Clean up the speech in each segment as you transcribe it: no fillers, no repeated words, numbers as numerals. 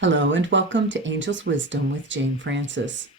Hello and welcome to Angel's Wisdom with Jane Francis.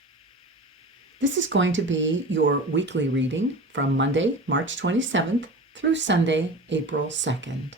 This is going to be your weekly reading from Monday, March 27th through Sunday, April 2nd.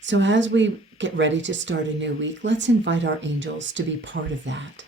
So as we get ready to start a new week, let's invite our angels to be part of that.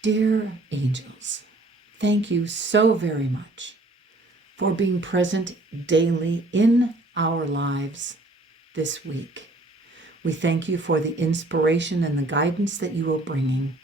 Dear angels, thank you so very much for being present daily in our lives this week. We thank you for the inspiration and the guidance that you are bringing.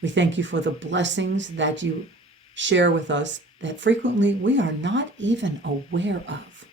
We thank you for the blessings that you share with us that frequently we are not even aware of.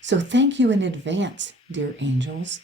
So thank you in advance, dear angels,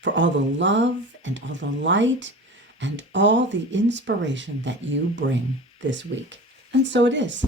for all the love and all the light and all the inspiration that you bring this week. And so it is.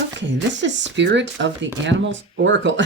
Okay, this is Spirit of the Animals Oracle.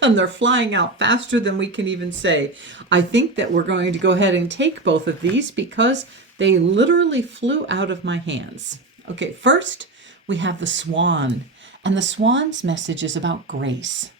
And they're flying out faster than we can even say. I think that we're going to go ahead and take both of these because they literally flew out of my hands. Okay, first we have the swan, and the swan's message is about grace.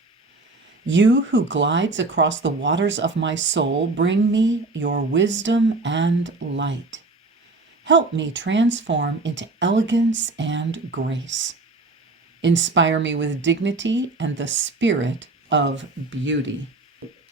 You who glides across the waters of my soul, bring me your wisdom and light. Help me transform into elegance and grace. Inspire me with dignity and the spirit of beauty.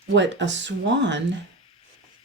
What a swan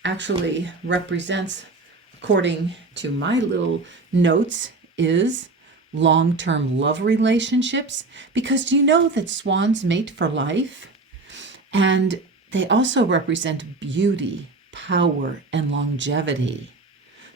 actually represents, according to my little notes, is long-term love relationships, because do you know that swans mate for life? And they also represent beauty, power, and longevity.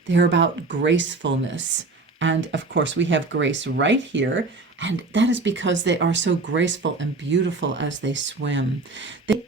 They're about gracefulness. And of course, we have grace right here. And that is because they are so graceful and beautiful as they swim. They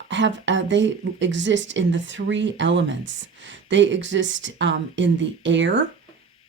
exist in the three elements. They exist in the air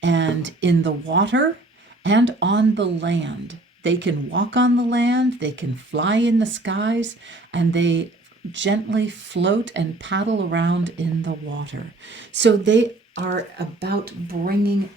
and in the water and on the land. They can walk on the land, they can fly in the skies, and they gently float and paddle around in the water. So they are about bringing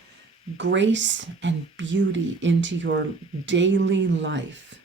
grace and beauty into your daily life.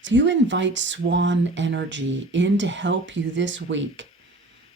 So you invite swan energy in to help you this week.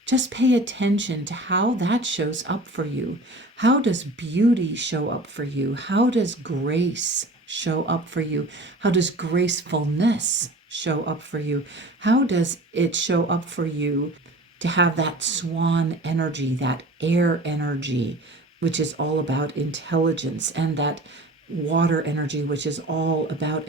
Just pay attention to how that shows up for you. How does beauty show up for you? How does grace show up for you? How does gracefulness show up for you? How does it show up for you to have that swan energy, that air energy, which is all about intelligence, and that water energy, which is all about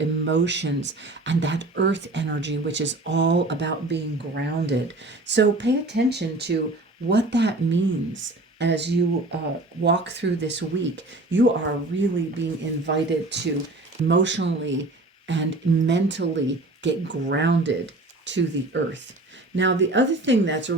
emotions, and that earth energy, which is all about being grounded. So pay attention to what that means as you walk through this week. You are really being invited to emotionally and mentally get grounded to the earth. Now, the other thing that's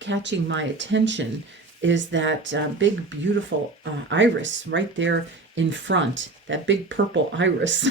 catching my attention is that big, beautiful iris right there in front, that big purple iris.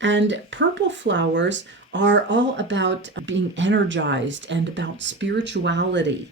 And purple flowers are all about being energized and about spirituality.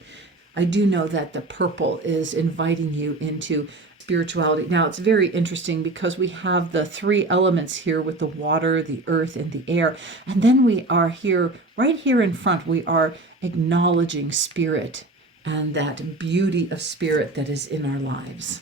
I do know that the purple is inviting you into spirituality. Now, it's very interesting because we have the three elements here with the water, the earth, and the air. And then we are here, right here in front, we are acknowledging spirit and that beauty of spirit that is in our lives.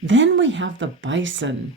Then we have the bison.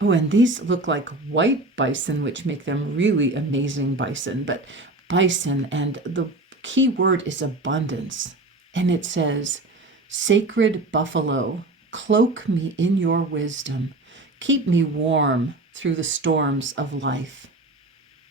Oh, and these look like white bison, which make them really amazing bison. But bison, and the key word is abundance. And it says, "Sacred buffalo, cloak me in your wisdom. Keep me warm through the storms of life.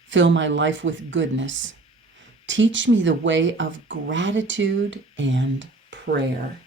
Fill my life with goodness. Teach me the way of gratitude and prayer."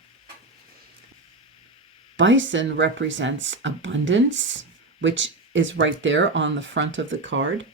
Bison represents abundance, which is right there on the front of the card.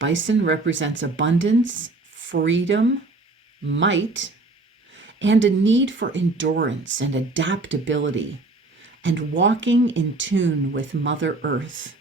Bison represents abundance, freedom, might, and a need for endurance and adaptability, and walking in tune with Mother Earth.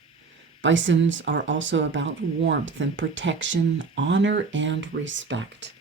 Bisons are also about warmth and protection, honor, and respect.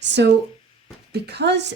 So because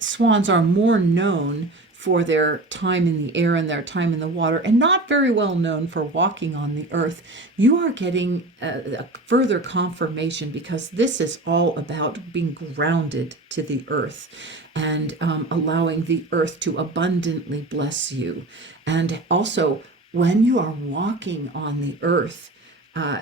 swans are more known for their time in the air and their time in the water, and not very well known for walking on the earth, you are getting a further confirmation, because this is all about being grounded to the earth and allowing the earth to abundantly bless you. And also, when you are walking on the earth,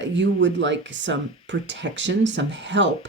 you would like some protection, some help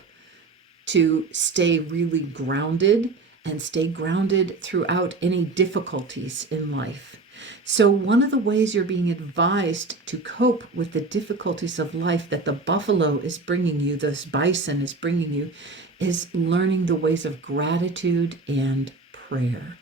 to stay really grounded and stay grounded throughout any difficulties in life. So one of the ways you're being advised to cope with the difficulties of life that the buffalo is bringing you, this bison is bringing you, is learning the ways of gratitude and prayer.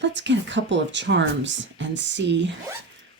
Let's get a couple of charms and see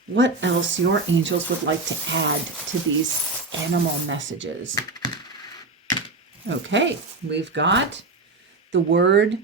what else your angels would like to add to these animal messages. Okay, we've got the word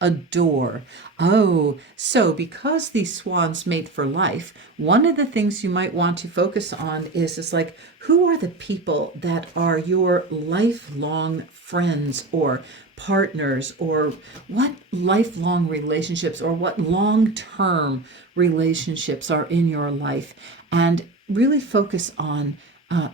adore. Oh, so because these swans mate for life, one of the things you might want to focus on is like, who are the people that are your lifelong friends or partners, or what lifelong relationships or what long-term relationships are in your life, and really focus on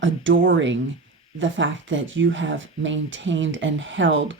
adoring the fact that you have maintained and held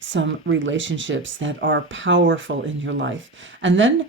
some relationships that are powerful in your life. And then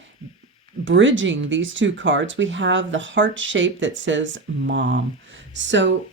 bridging these two cards, we have the heart shape that says mom. So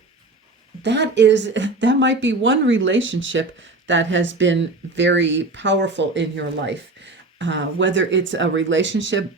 that might be one relationship that has been very powerful in your life, whether it's a relationship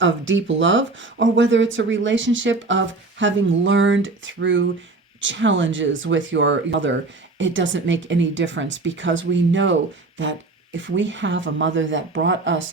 of deep love or whether it's a relationship of having learned through challenges with your mother. It doesn't make any difference, because we know that if we have a mother that brought us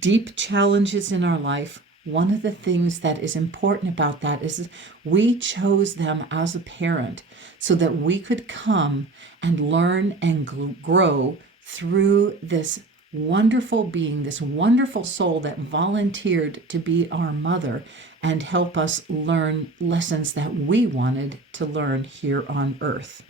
deep challenges in our life, one of the things that is important about that is we chose them as a parent so that we could come and learn and grow through this wonderful being, this wonderful soul that volunteered to be our mother and help us learn lessons that we wanted to learn here on earth.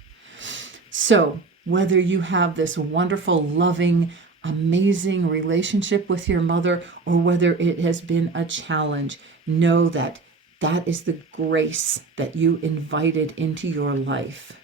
So whether you have this wonderful, loving, amazing relationship with your mother, or whether it has been a challenge, know that that is the grace that you invited into your life.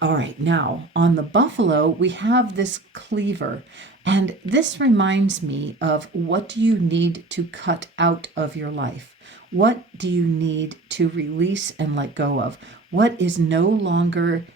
All right, now on the buffalo, we have this cleaver, and this reminds me of, what do you need to cut out of your life? What do you need to release and let go of? What is no longer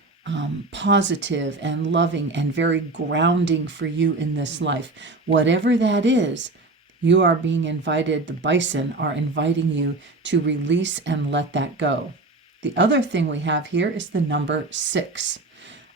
positive and loving and very grounding for you in this life? Whatever that is, you are being invited, the bison are inviting you to release and let that go. The other thing we have here is the number 6.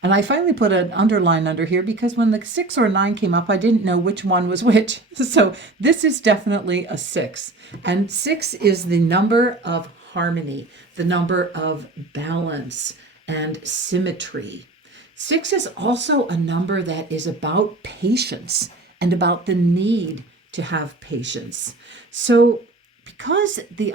And I finally put an underline under here because when the 6 or 9 came up, I didn't know which one was which. So this is definitely a 6. And 6 is the number of harmony, the number of balance and symmetry. 6 is also a number that is about patience and about the need to have patience. So because the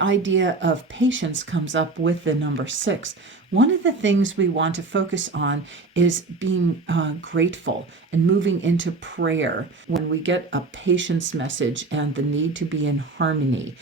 idea of patience comes up with the number 6, one of the things we want to focus on is being grateful and moving into prayer when we get a patience message and the need to be in harmony.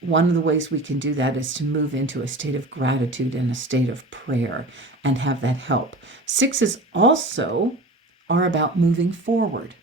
One of the ways we can do that is to move into a state of gratitude and a state of prayer and have that help. 6s also are about moving forward.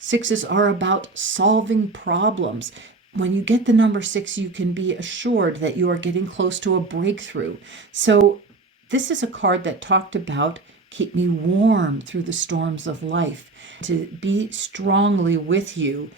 6s are about solving problems. When you get the number 6, you can be assured that you are getting close to a breakthrough. So this is a card that talked about keep me warm through the storms of life, to be strongly with you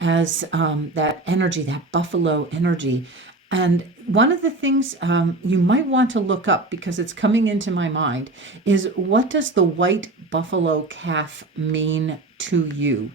as that energy, that buffalo energy. And one of the things you might want to look up, because it's coming into my mind, is what does the white buffalo calf mean to you?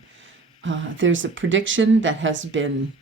There's a prediction that has been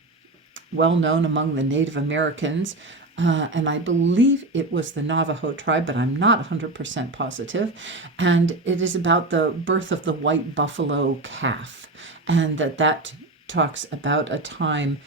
well known among the Native Americans, and I believe it was the Navajo tribe, but I'm not 100% positive. And it is about the birth of the white buffalo calf, and that talks about a time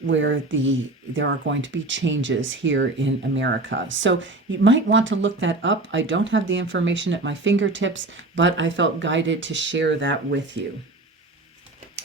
where there are going to be changes here in America. So you might want to look that up. I don't have the information at my fingertips, but I felt guided to share that with you.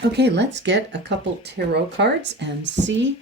Okay, let's get a couple tarot cards and see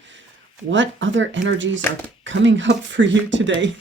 what other energies are coming up for you today.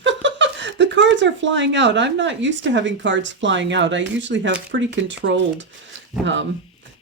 The cards are flying out. I'm not used to having cards flying out. I usually have pretty controlled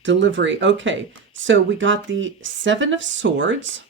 delivery. Okay, so we got the Seven of Swords.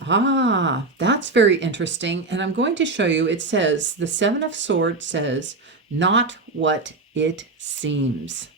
Ah, that's very interesting. And I'm going to show you, it says, the Seven of Swords says, not what it seems.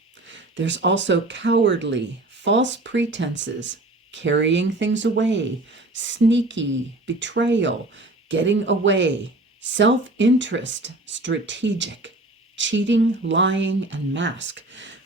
There's also cowardly, false pretenses, carrying things away, sneaky, betrayal, getting away, self-interest, strategic, cheating, lying, and mask.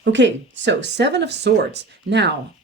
Okay, so Seven of Swords. Now,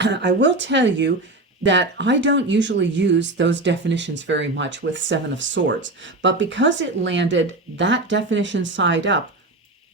I will tell you that I don't usually use those definitions very much with Seven of Swords, but because it landed that definition side up,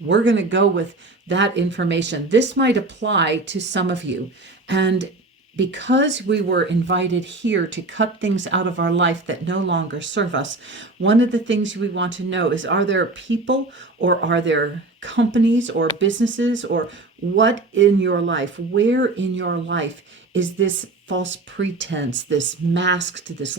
we're going to go with that information. This might apply to some of you. And because we were invited here to cut things out of our life that no longer serve us, one of the things we want to know is, are there people or are there companies or businesses or what in your life, where in your life is this false pretense, this masked, this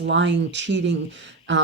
lying, cheating,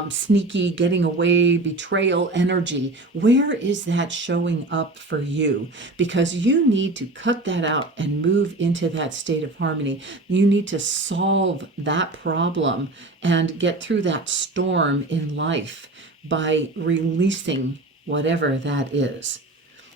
sneaky, getting away, betrayal energy? Where is that showing up for you? Because you need to cut that out and move into that state of harmony. You need to solve that problem and get through that storm in life by releasing whatever that is.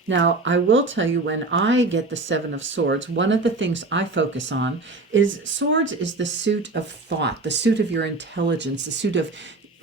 Now, I will tell you, when I get the Seven of Swords, one of the things I focus on is swords is the suit of thought, the suit of your intelligence, the suit of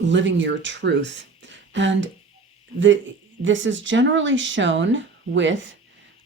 living your truth. And this is generally shown with,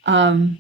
and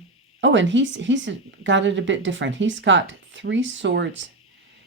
he's got it a bit different. He's got 3 swords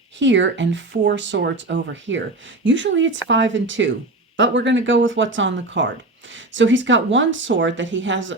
here and 4 swords over here. Usually it's 5 and 2, but we're going to go with what's on the card. So he's got 1 sword that he has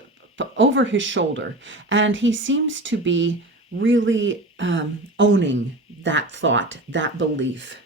over his shoulder, and he seems to be really owning that thought, that belief.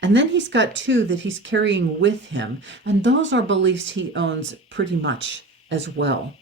And then he's got 2 that he's carrying with him, and those are beliefs he owns pretty much as well.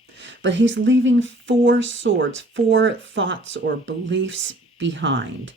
But he's leaving 4 swords, 4 thoughts or beliefs behind,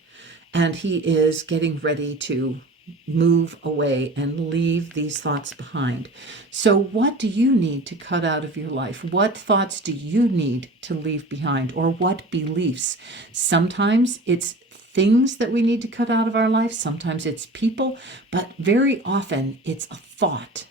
and he is getting ready to move away and leave these thoughts behind. So what do you need to cut out of your life? What thoughts do you need to leave behind, or what beliefs? Sometimes it's things that we need to cut out of our life. Sometimes it's people, but very often it's a thought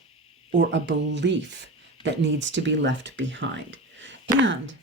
or a belief that needs to be left behind. And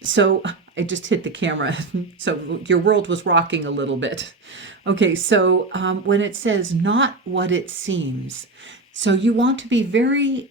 so I just hit the camera. So your world was rocking a little bit. Okay, so when it says not what it seems, so you want to be very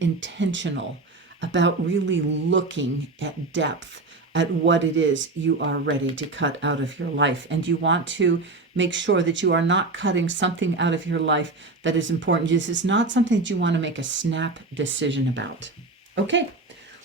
intentional about really looking at depth at what it is you are ready to cut out of your life. And you want to make sure that you are not cutting something out of your life that is important. This is not something that you want to make a snap decision about. Okay,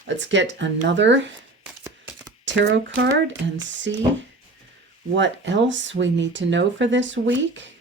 let's get another tarot card and see what else we need to know for this week.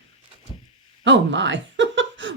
Oh my,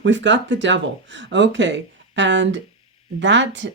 we've got the Devil. Okay, and that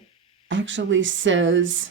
actually says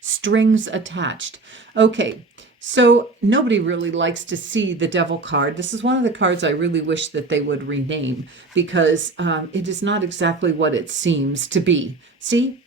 strings attached. Okay, so nobody really likes to see the Devil card. This is one of the cards I really wish that they would rename, because it is not exactly what it seems to be. See?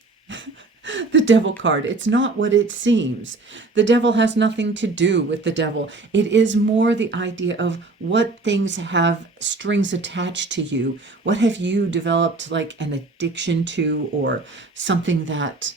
The Devil card. It's not what it seems. The devil has nothing to do with the devil. It is more the idea of what things have strings attached to you. What have you developed like an addiction to, or something that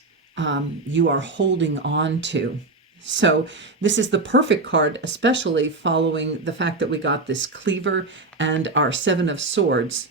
you are holding on to? So this is the perfect card, especially following the fact that we got this cleaver and our 7 of Swords.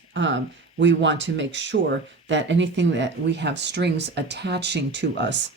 We want to make sure that anything that we have strings attaching to us,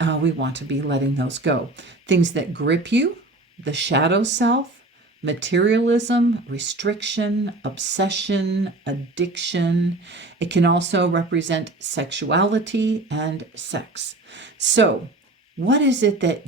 we want to be letting those go. Things that grip you, the shadow self, materialism, restriction, obsession, addiction. It can also represent sexuality and sex. So what is it that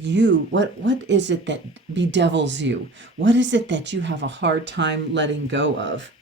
what is it that bedevils you? What is it that you have a hard time letting go of?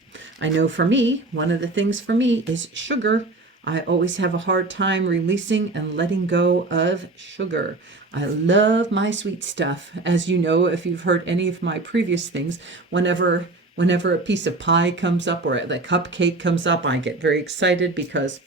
I know for me, one of the things for me is sugar. I always have a hard time releasing and letting go of sugar. I love my sweet stuff. As you know, if you've heard any of my previous things, whenever a piece of pie comes up or the cupcake comes up, I get very excited because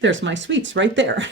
there's my sweets right there.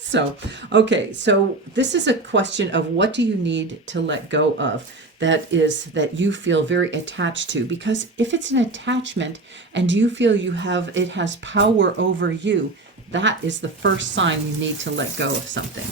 So, okay, so this is a question of what do you need to let go of that you feel very attached to? Because if it's an attachment and you feel it has power over you, that is the first sign you need to let go of something.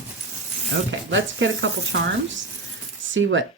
Okay, let's get a couple charms. See what.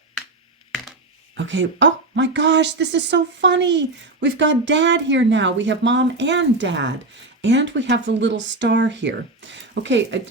Okay, oh my gosh, this is so funny. We've got Dad here now. We have Mom and Dad. And we have the little star here. Okay,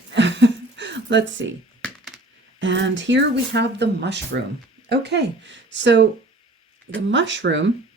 let's see. And here we have the mushroom. Okay, so the mushroom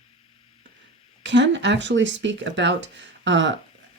can actually speak about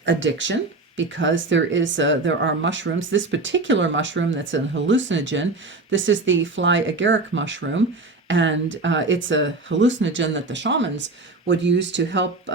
addiction, because there are mushrooms. This particular mushroom that's a hallucinogen. This is the fly agaric mushroom. And it's a hallucinogen that the shamans would use to help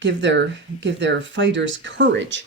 give their fighters courage.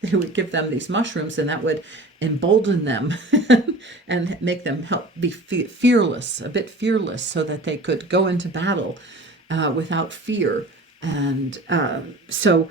They would give them these mushrooms, and that would embolden them and make them help be fearless, a bit fearless, so that they could go into battle without fear. And so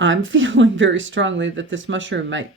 I'm feeling very strongly that this mushroom might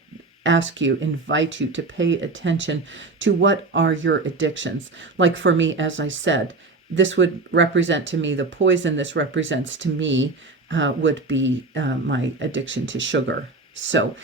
invite you to pay attention to what are your addictions. Like for me, as I said, this would represent to me, the poison this represents to me would be my addiction to sugar. So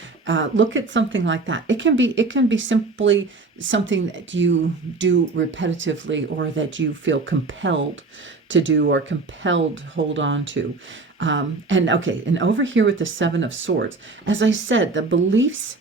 look at something like that. It can be simply something that you do repetitively, or that you feel compelled to do, or compelled to hold on to. And over here with the Seven of Swords, as I said, the beliefs.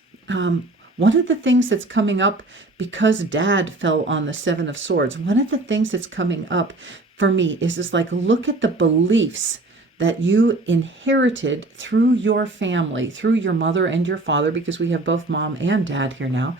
One of the things that's coming up, because Dad fell on the Seven of Swords, one of the things that's coming up for me is like, look at the beliefs that you inherited through your family, through your mother and your father, because we have both Mom and Dad here now.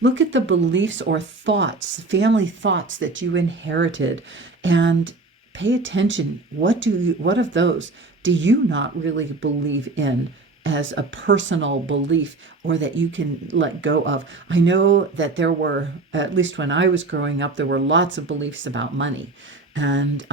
Look at the beliefs or thoughts, family thoughts that you inherited, and pay attention. What of those do you not really believe in as a personal belief, or that you can let go of? I know that there were, at least when I was growing up, there were lots of beliefs about money. And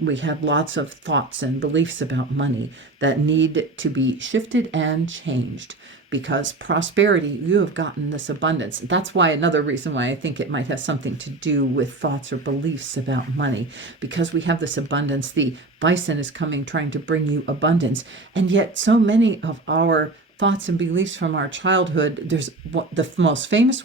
we had lots of thoughts and beliefs about money that need to be shifted and changed, because prosperity, you have gotten this abundance. That's why, another reason why I think it might have something to do with thoughts or beliefs about money, because we have this abundance. The bison is coming, trying to bring you abundance. And yet so many of our thoughts and beliefs from our childhood, the most famous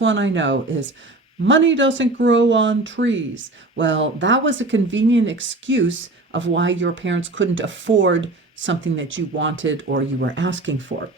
one I know is, money doesn't grow on trees. Well, that was a convenient excuse of why your parents couldn't afford something that you wanted or you were asking for.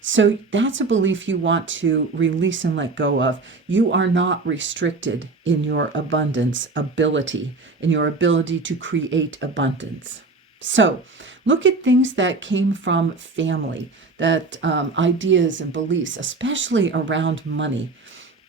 So that's a belief you want to release and let go of. You are not restricted in your abundance ability, in your ability to create abundance. So look at things that came from family, that ideas and beliefs, especially around money.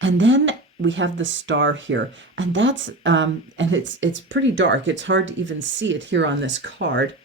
And then we have the star here, and that's and it's pretty dark. It's hard to even see it here on this card.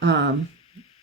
I'm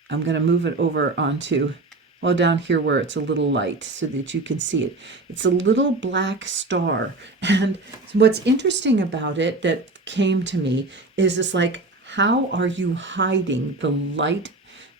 going to move it over onto, well, down here where it's a little light so that you can see it. It's a little black star. And what's interesting about it that came to me is it's like, how are you hiding the light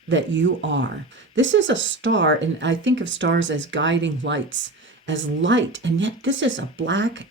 that you are? This is a star, and I think of stars as guiding lights, as light, and yet this is a black,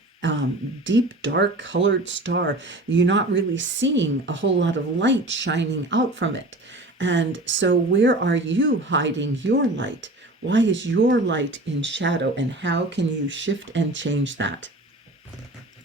deep, dark colored star. You're not really seeing a whole lot of light shining out from it. And so where are you hiding your light? Why is your light in shadow, and how can you shift and change that?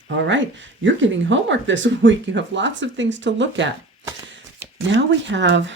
All right, you're getting homework this week. You have lots of things to look at. Now we have,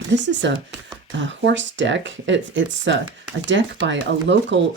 this is a horse deck. It's a deck by a local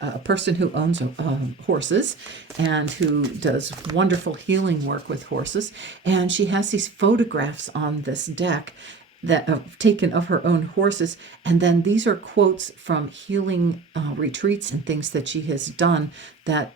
a person who owns horses and who does wonderful healing work with horses. And she has these photographs on this deck that taken of her own horses. And then these are quotes from healing retreats and things that she has done that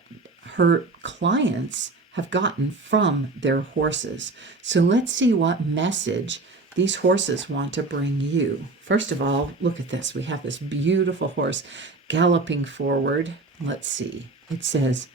her clients have gotten from their horses. So let's see what message these horses want to bring you. First of all, look at this. We have this beautiful horse galloping forward. Let's see. It says,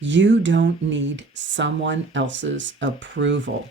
you don't need someone else's approval.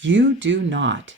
You do not.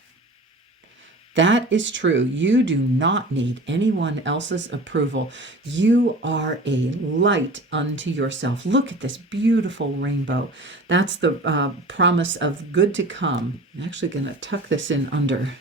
That is true. You do not need anyone else's approval. You are a light unto yourself. Look at this beautiful rainbow. That's the promise of good to come. I'm actually going to tuck this in under.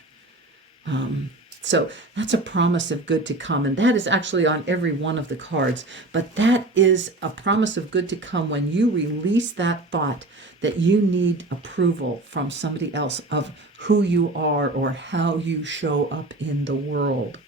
So that's a promise of good to come. And that is actually on every one of the cards. But that is a promise of good to come when you release that thought that you need approval from somebody else of who you are or how you show up in the world.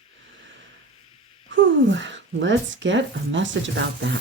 Whew, let's get a message about that.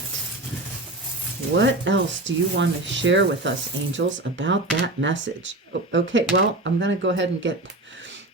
What else do you want to share with us, angels, about that message? Okay, well, I'm going to go ahead and get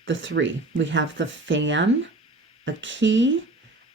the three. We have the fan, a key,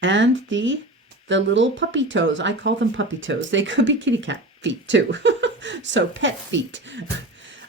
and the little puppy toes. I call them puppy toes. They could be kitty cat feet too. So pet feet.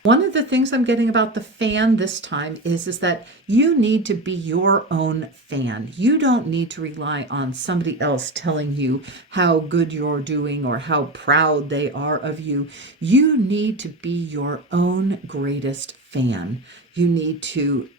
One of the things I'm getting about the fan this time is that you need to be your own fan. You don't need to rely on somebody else telling you how good you're doing or how proud they are of you. You need to be your own greatest fan. You need to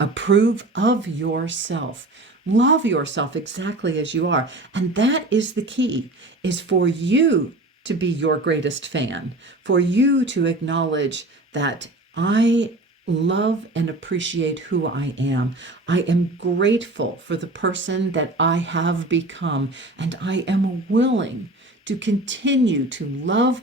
approve of yourself. Love yourself exactly as you are. And that is the key, is for you to be your greatest fan, for you to acknowledge that I love and appreciate who I am. I am grateful for the person that I have become, and I am willing to continue to love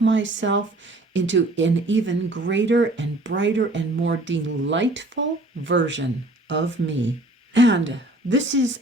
myself into an even greater and brighter and more delightful version of me. And this is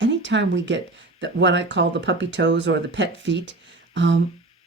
anytime we get what I call the puppy toes or the pet feet,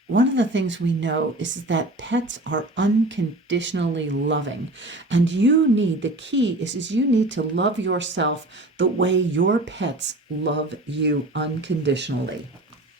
one of the things we know is that pets are unconditionally loving. And the key is you need to love yourself the way your pets love you unconditionally.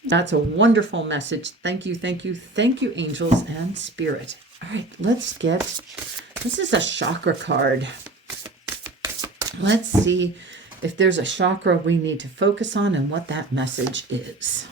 That's a wonderful message. Thank you, thank you, thank you, angels and spirit. All right, this is a chakra card. Let's see if there's a chakra we need to focus on and what that message is.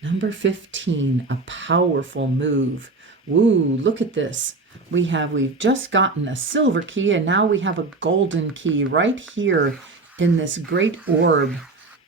Number 15, a powerful move. Woo, look at this. We've just gotten a silver key and now we have a golden key right here in this great orb.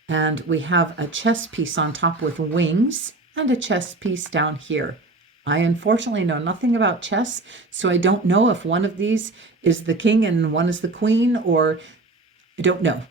And we have a chess piece on top with wings and a chess piece down here. I unfortunately know nothing about chess, so I don't know if one of these is the king and one is the queen, or I don't know.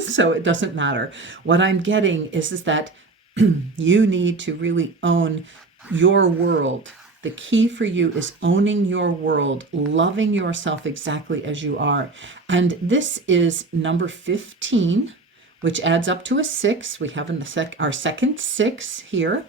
So it doesn't matter. What I'm getting is that you need to really own your world. The key for you is owning your world, loving yourself exactly as you are. And this is number 15, which adds up to a 6. We have our second 6 here.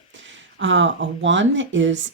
A 1 is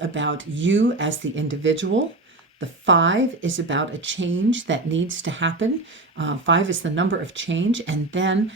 about you as the individual. The 5 is about a change that needs to happen. 5 is the number of change. And then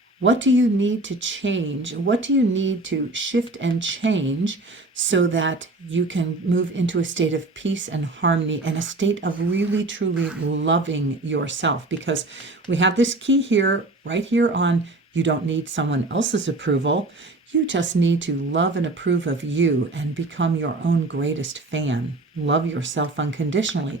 what do you need to change? What do you need to shift and change so that you can move into a state of peace and harmony and a state of really, truly loving yourself? Because we have this key here, right here on, you don't need someone else's approval. You just need to love and approve of you and become your own greatest fan. Love yourself unconditionally.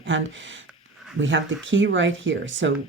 And we have the key right here. So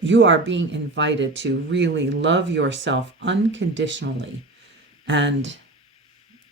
you are being invited to really love yourself unconditionally. And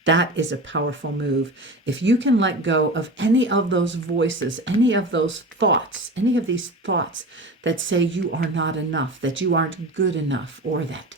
that is a powerful move. If you can let go of any of those voices, any of those thoughts, any of these thoughts that say you are not enough, that you aren't good enough, or that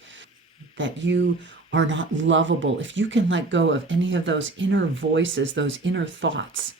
you are not lovable, if you can let go of any of those inner voices, those inner thoughts,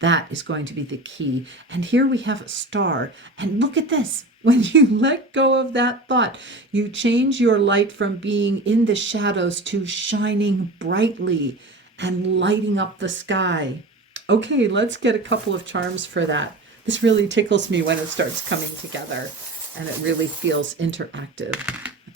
that is going to be the key. And here we have a star. And look at this. When you let go of that thought, you change your light from being in the shadows to shining brightly and lighting up the sky. Okay, let's get a couple of charms for that. This really tickles me when it starts coming together and it really feels interactive.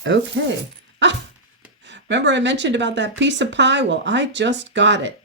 Okay. Remember I mentioned about that piece of pie? Well, I just got it.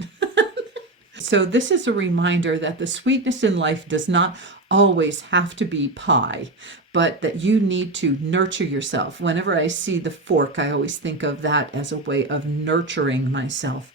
So this is a reminder that the sweetness in life does not always have to be pie, but that you need to nurture yourself. Whenever I see the fork, I always think of that as a way of nurturing myself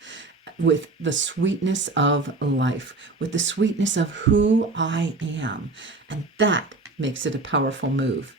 with the sweetness of life, with the sweetness of who I am. And that makes it a powerful move.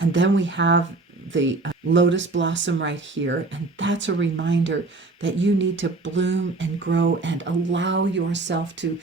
And then we have the lotus blossom right here. And that's a reminder that you need to bloom and grow and allow yourself to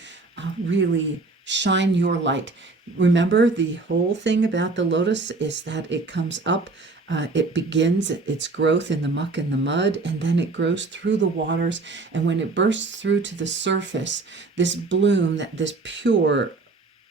really shine your light. Remember, the whole thing about the lotus is that it comes up, it begins its growth in the muck and the mud, and then it grows through the waters. And when it bursts through to the surface, this bloom, this pure,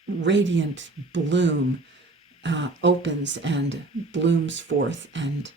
radiant bloom, opens and blooms forth. And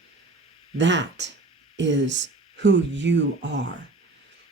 that is who you are.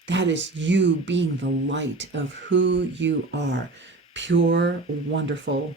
That is you being the light of who you are. Pure, wonderful,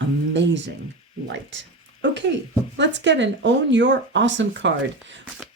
amazing light. Okay, let's get an Own Your Awesome card.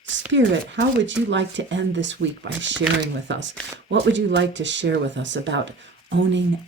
Spirit, how would you like to end this week by sharing with us? What would you like to share with us about owning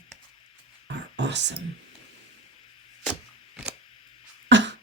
our awesome?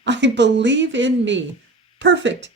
I believe in me. Perfect.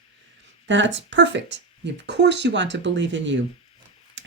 That's perfect. Of course you want to believe in you,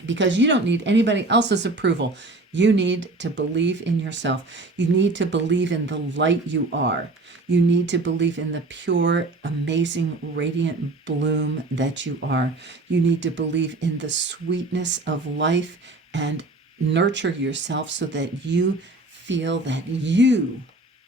because you don't need anybody else's approval. You need to believe in yourself. You need to believe in the light you are. You need to believe in the pure, amazing, radiant bloom that you are. You need to believe in the sweetness of life and nurture yourself so that you feel that you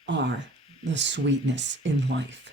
are the sweetness in life.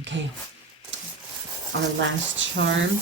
Okay. Our last charms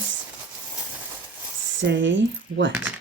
say what?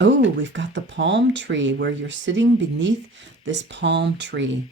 Oh, we've got the palm tree, where you're sitting beneath this palm tree.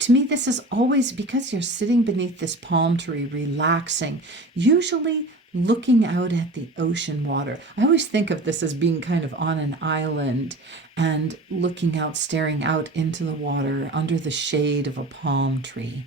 To me, this is always because you're sitting beneath this palm tree, relaxing, usually looking out at the ocean water. I always think of this as being kind of on an island and looking out, staring out into the water under the shade of a palm tree.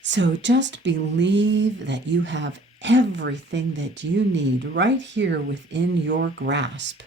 So just believe that you have everything that you need right here within your grasp.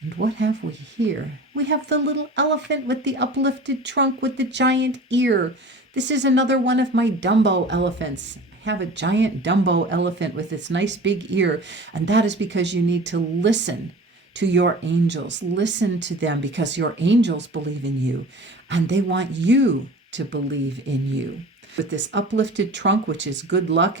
And what have we here? We have the little elephant with the uplifted trunk with the giant ear. This is another one of my Dumbo elephants. I have a giant Dumbo elephant with its nice big ear, and that is because you need to listen to your angels. Listen to them, because your angels believe in you, and they want you to believe in you. With this uplifted trunk, which is good luck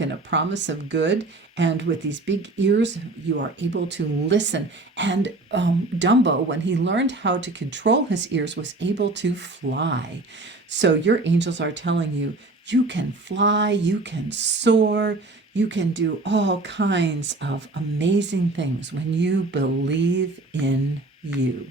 and a promise of good, and with these big ears, you are able to listen. And Dumbo, when he learned how to control his ears, was able to fly. So your angels are telling you, you can fly, you can soar, you can do all kinds of amazing things when you believe in you.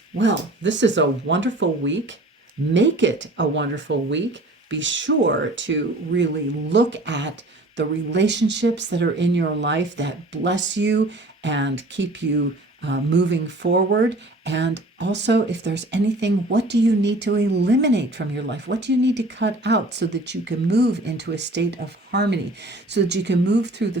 Well, this is a wonderful week. Make it a wonderful week. Be sure to really look at the relationships that are in your life that bless you and keep you moving forward. And also, if there's anything, what do you need to eliminate from your life? What do you need to cut out so that you can move into a state of harmony, so that you can move through the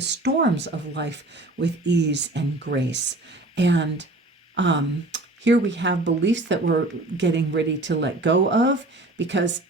storms of life with ease and grace? And here we have beliefs that we're getting ready to let go of, because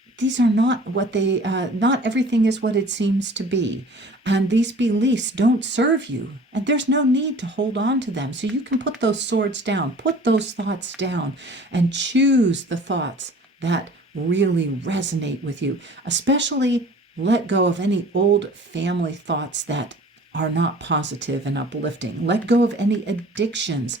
these are not what they, not everything is what it seems to be. And these beliefs don't serve you. And there's no need to hold on to them. So you can put those swords down, put those thoughts down, and choose the thoughts that really resonate with you. Especially let go of any old family thoughts that are not positive and uplifting. Let go of any addictions,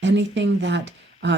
anything that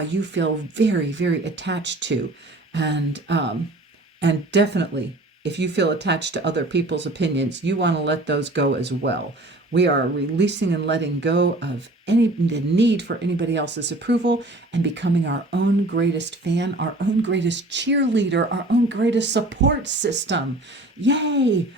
you feel very, very attached to. And definitely, if you feel attached to other people's opinions, you want to let those go as well. We are releasing and letting go of the need for anybody else's approval and becoming our own greatest fan, our own greatest cheerleader, our own greatest support system. Yay!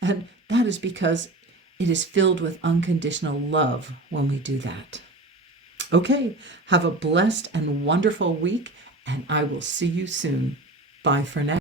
And that is because it is filled with unconditional love when we do that. Okay, have a blessed and wonderful week, and I will see you soon. Bye for now.